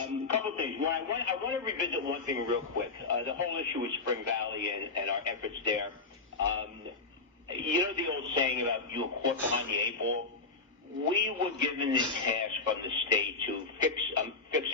A couple of things. Well, I want to revisit one thing real quick. The whole issue with Spring Valley and our efforts there. You know the old saying about you were caught behind the eight ball? We were given the task from the state to fix an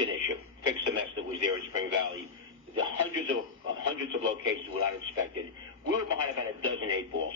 issue, fix the mess that was there in Spring Valley. The hundreds of locations were not inspected. We were behind about a dozen eight balls.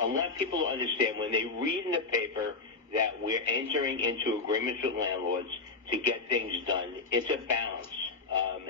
I want people to understand when they read in the paper that we're entering into agreements with landlords to get things done, it's a balance.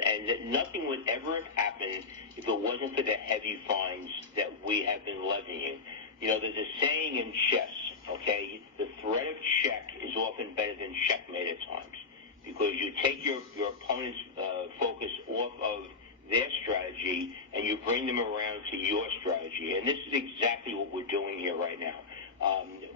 And that nothing would ever have happened if it wasn't for the heavy fines that we have been levying. You know, there's a saying in chess, okay, the threat of check is often better than checkmate at times, because you take your opponent's focus off of their strategy and you bring them around to your strategy. And this is exactly what we're doing here right now.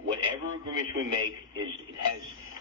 Whatever agreements we make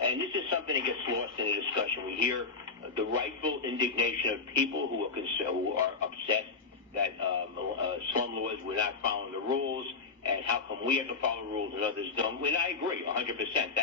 and this is something that gets lost in the discussion. We hear the rightful indignation of people who are upset that slumlords were not following the rules, and how come we have to follow rules and others don't. And I agree 100%.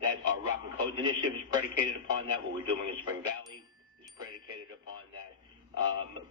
That our Rock and Codes initiative is predicated upon that. What we're doing in Spring Valley is predicated upon that.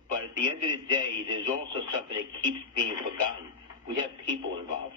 But at the end of the day, there's also something that keeps being forgotten. We have people involved.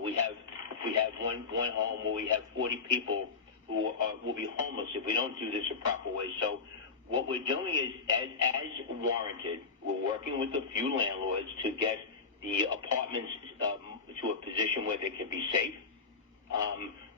We have one home where we have 40 people who will be homeless if we don't do this a proper way. So what we're doing is, as warranted, we're working with a few landlords to get the apartments to a position where they can be safe.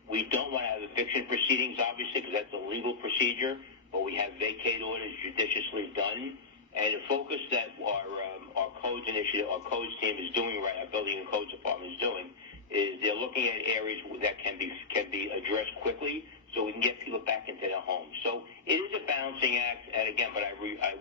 We don't want to have eviction proceedings, obviously, because that's a legal procedure, but we have vacate orders judiciously done. And the focus that our codes initiative, our codes team is doing right, our building and codes department is doing, is they're looking at areas that can be addressed quickly, so we can get people back into their homes. So it is a balancing act, and again, but I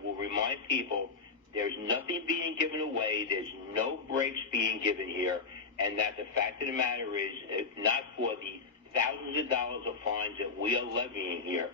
will remind people, there's nothing being given away, there's no breaks being given here, and that the fact of the matter is, if not for the thousands of dollars of fines that we are levying here,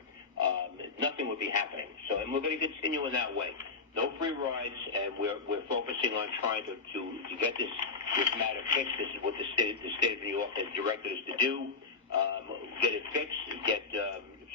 nothing would be happening. So, and we're going to continue in that way. No free rides, and we're focusing on trying to get this matter fixed. This is what the state of New York has directed us to do. Get it fixed, get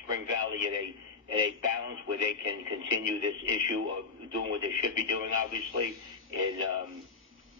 Spring Valley in a balance where they can continue this issue of doing what they should be doing, obviously, in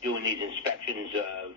doing these inspections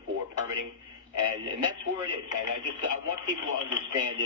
for permitting. And that's where it is. And I want people to understand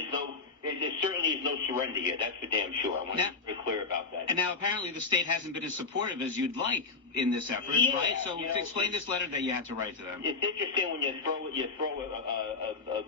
there certainly is no surrender here. That's for damn sure. I want to be very clear about that. And now apparently the state hasn't been as supportive as you'd like in this effort, right? So explain this letter that you had to write to them. It's interesting when you throw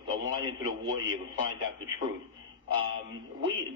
a line into the water, you can find out the truth.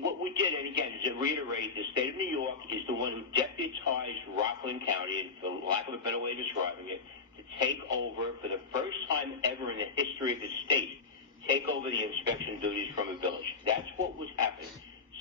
What we did, and again, to reiterate, the state of New York is the one who deputized Rockland County, for lack of a better way of describing it, to take over, for the first time ever in the history of the state, take over the inspection duties from a village. That's what was happening.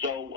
So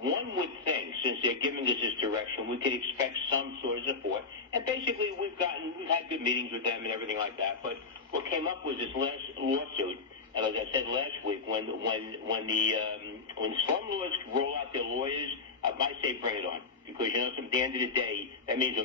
one would think, since they're giving us this direction, we could expect some sort of support. And basically, we've had good meetings with them and everything like that. But what came up was this last lawsuit. And as I said last week, when slumlords roll out their lawyers, I might say bring it on, because at the end of the day, that means we're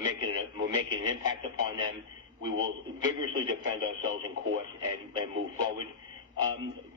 making an impact upon them. We will vigorously defend ourselves in court and move forward.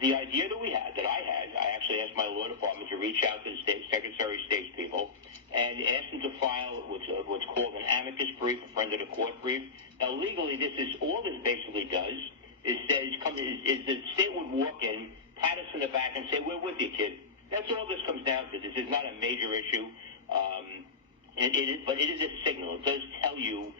The idea that I actually asked my law department to reach out to the Secretary of State's people and ask them to file what's called an amicus brief, a friend of the court brief. Now, legally, all this basically does is the state would walk in, pat us in the back, and say, "We're with you, kid." That's all this comes down to. This is not a major issue, but it is a signal. It does tell you,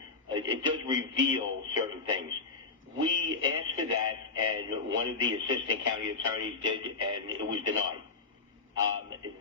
it does reveal certain things. We asked for that, and one of the assistant county attorneys did, and it was denied.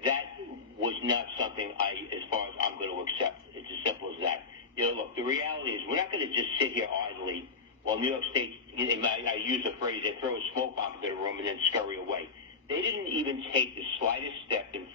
That was not something as far as I'm going to accept. It's as simple as that. Look, the reality is we're not going to just sit here idly while New York State, I use the phrase, they throw a smoke bomb into the room and then scurry away. They didn't even take the slightest step in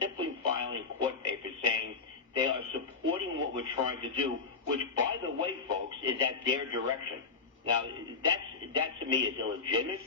simply filing court papers saying they are supporting what we're trying to do, which, by the way, folks, is at their direction. Now, that to me is illegitimate.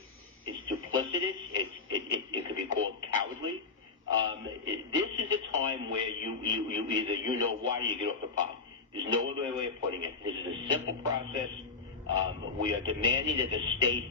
It's duplicitous. It could be called cowardly. This is a time where you either why do you get off the pot. There's no other way of putting it. This is a simple process. We are demanding that the state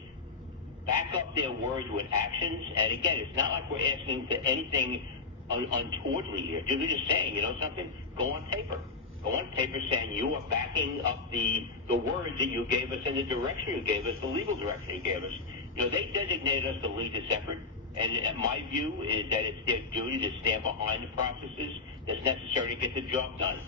back up their words with actions. And again, it's not like we're asking for anything untowardly here. You're just saying, you know something? Go on paper. Go on paper saying you are backing up the words that you gave us and the direction you gave us, the legal direction you gave us. You know, they designated us to lead this effort, and my view is that it's their duty to stand behind the processes that's necessary to get the job done.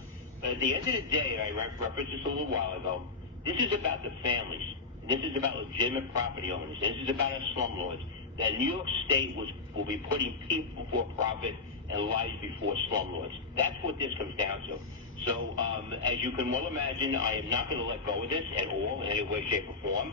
But at the end of the day, I referenced this a little while ago, this is about the families. This is about legitimate property owners. This is about our slumlords. That New York State will be putting people before profit and lives before slumlords. That's what this comes down to. So, as you can well imagine, I am not going to let go of this at all in any way, shape, or form.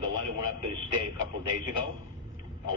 The letter went up to the state a couple of days ago.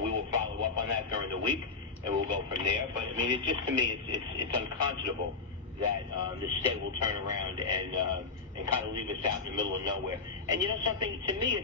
We will follow up on that during the week, and we'll go from there. But I mean, it's just, to me, it's unconscionable that the state will turn around and kind of leave us out in the middle of nowhere. And you know something? To me,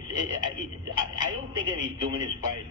I don't think anybody's doing this by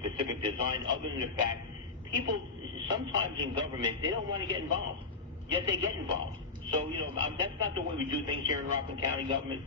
specific design, other than the fact people sometimes in government they don't want to get involved, yet they get involved. So that's not the way we do things here in Rockland County government.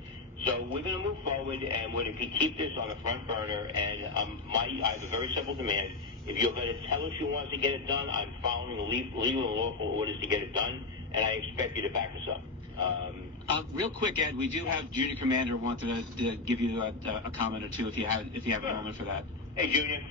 So we're going to move forward, and we're going to keep this on the front burner. And I have a very simple demand. If you're going to tell us you want us to get it done, I'm following the legal and lawful orders to get it done, and I expect you to back us up. Real quick, Ed, we do have Junior Commander wanted to give you a comment or two if you have a moment for that. Hey, Junior.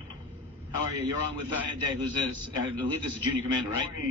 How are you? You're on with Ed Day. Who's this? I believe this is Junior Commander, right? Good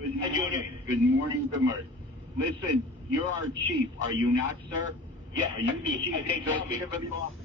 morning. Hi, Junior. Good morning, good morning. Listen, you're our chief, are you not, sir? Yeah. Are you the chief executive of the office?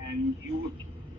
And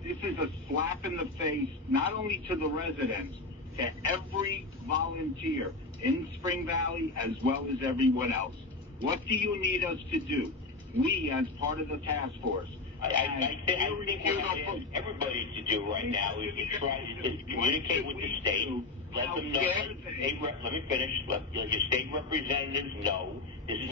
this is a slap in the face, not only to the residents, to every volunteer in Spring Valley as well as everyone else. What do you need us to do? We, as part of the task force, I think what I ask everybody to do right now is to try to communicate with the state, let them know. Let me finish. Let your state representatives know this is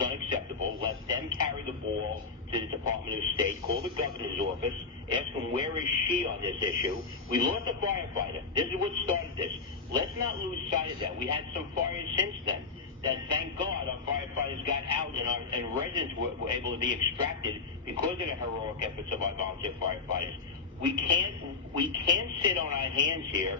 unacceptable. Let them carry the ball to the Department of State. Call the governor's office. Ask them where is she on this issue. We lost a firefighter. This is what started this. Let's not lose sight of that. We had some fires since then that, thank God, our firefighters got out and residents were able to be extracted because of the heroic efforts of our volunteer firefighters. We can't sit on our hands here.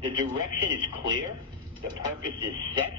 The direction is clear. The purpose is set.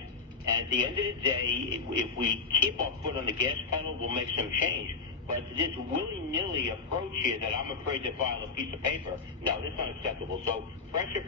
And at the end of the day, if we keep our foot on the gas pedal, we'll make some change. But this willy-nilly approach here that I'm afraid to file a piece of paper, no, that's unacceptable. So pressure,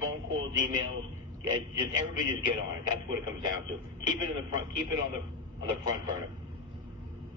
phone calls, emails, just everybody just get on it. That's what it comes down to. Keep it in the front. Keep it on the front burner.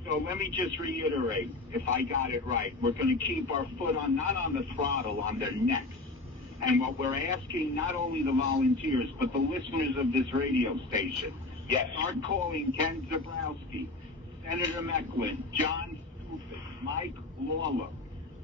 So let me just reiterate, if I got it right, we're going to keep our foot not on the throttle, on their necks. And what we're asking, not only the volunteers, but the listeners of this radio station, start calling Ken Zabrowski, Senator Mecklin, John Stupid, Mike Lawler.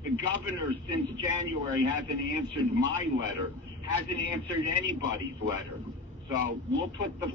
The governor, since January, hasn't answered my letter, hasn't answered anybody's letter. So we'll put the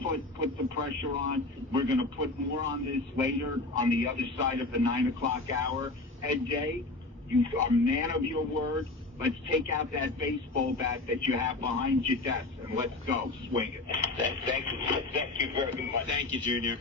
pressure on. We're going to put more on this later on the other side of the 9 o'clock hour. Ed Day, you are a man of your word. Let's take out that baseball bat that you have behind your desk and let's go. Swing it. Thank you very much. Thank you, Junior.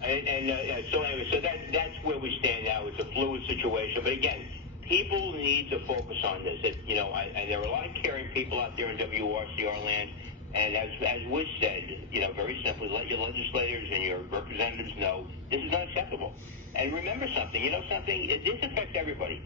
So that's where we stand now. It's a fluid situation. But again, people need to focus on this. And there are a lot of caring people out there in WRCR land. And as was said, very simply, let your legislators and your representatives know this is unacceptable. And remember something. This affects everybody.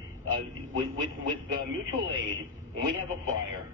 With mutual aid, when we have a fire,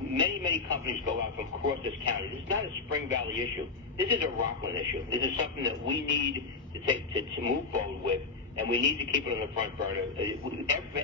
many companies go out from across this county. This is not a Spring Valley issue. This is a Rockland issue. This is something that we need to move forward with, and we need to keep it on the front burner.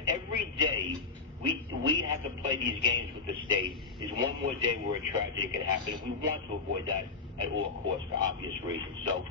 Every day we have to play these games with the state is one more day where a tragedy can happen. We want to avoid that at all costs for obvious reasons. So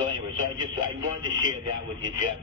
anyway, I wanted to share that with you, Jeff.